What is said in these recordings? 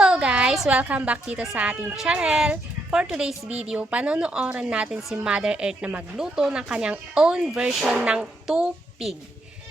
Hello guys! Welcome back dito sa ating channel. For today's video, panonoorin natin si Mother Earth na magluto ng kanyang own version ng tupig.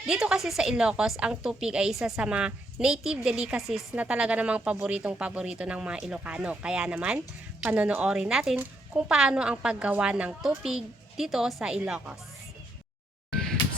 Dito kasi sa Ilocos, ang tupig ay isa sa mga native delicacies na talaga namang paboritong-paborito ng mga Ilocano. Kaya naman, panonoorin natin kung paano ang paggawa ng tupig dito sa Ilocos.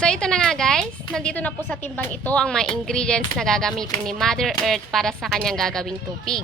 So ito na nga guys, nandito na po sa timbang ito ang mga ingredients na gagamitin ni Mother Earth para sa kanyang gagawing tupig.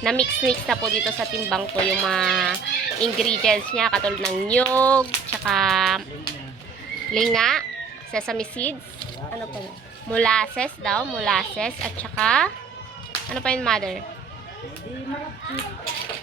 Na-mix-mix na po dito sa timbang ko yung mga ingredients niya, katulad ng niyog, tsaka linga, sesame seeds, ano pa yun? Molasses, at tsaka, ano pa yun Mother?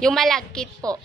Yung malagkit po.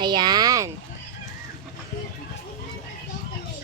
Ayan.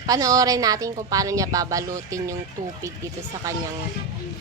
Panoorin natin kung paano niya babalutin yung tupig dito sa kanyang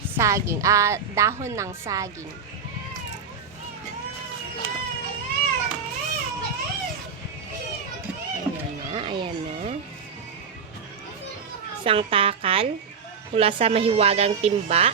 saging. Dahon ng saging. Ayan na. Isang takal mula sa mahiwagang timba.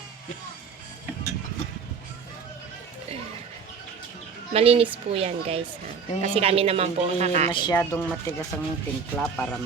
Malinis po yan guys ha. Kasi kami naman po ang kakain. Hindi masyadong matigas ang timpla para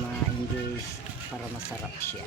masarap siya.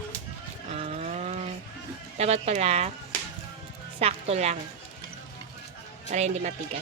Dapat pala sakto lang para hindi matigas.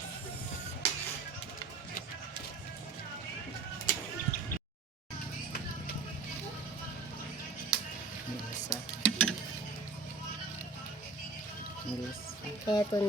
Eto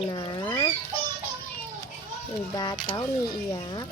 na. Yung bata umiiyak.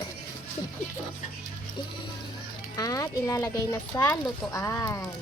At ilalagay na sa lutuan.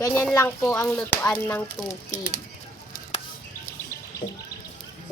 Ganyan lang po ang lutuan ng tupig.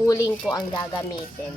Uling po ang gagamitin.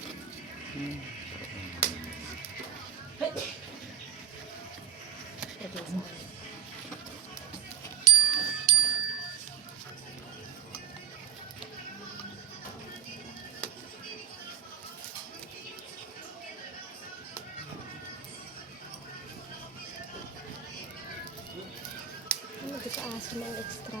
Sa aso ng extra.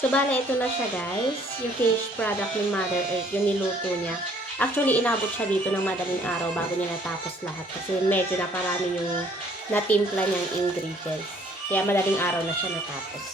So, bale, ito na siya, guys. Yung finished product ng Mother Earth, yung niluto niya. Actually, inabot siya dito ng madaling araw bago niya natapos lahat. Kasi medyo naparami yung natimpla niyang ingredients. Kaya madaling araw na siya natapos.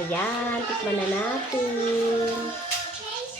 Ayan, tikman na natin.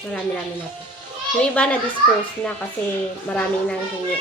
Marami-rami natin. Yung iba na-dispose na kasi maraming nang hingi.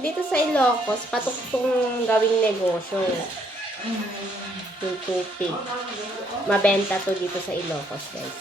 Dito sa Ilocos, patuktong gawing negosyo. Yung tupig. Mabenta to dito sa Ilocos, guys.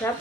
Sarap.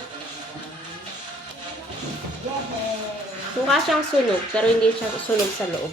Mukha siyang sunog, pero hindi siya sunog sa loob.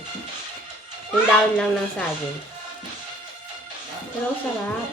Yung dahon lang ng saging. Pero sarap.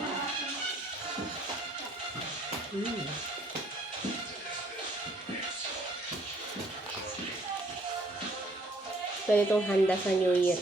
Pwede itong handa sa New Year.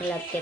Malapit.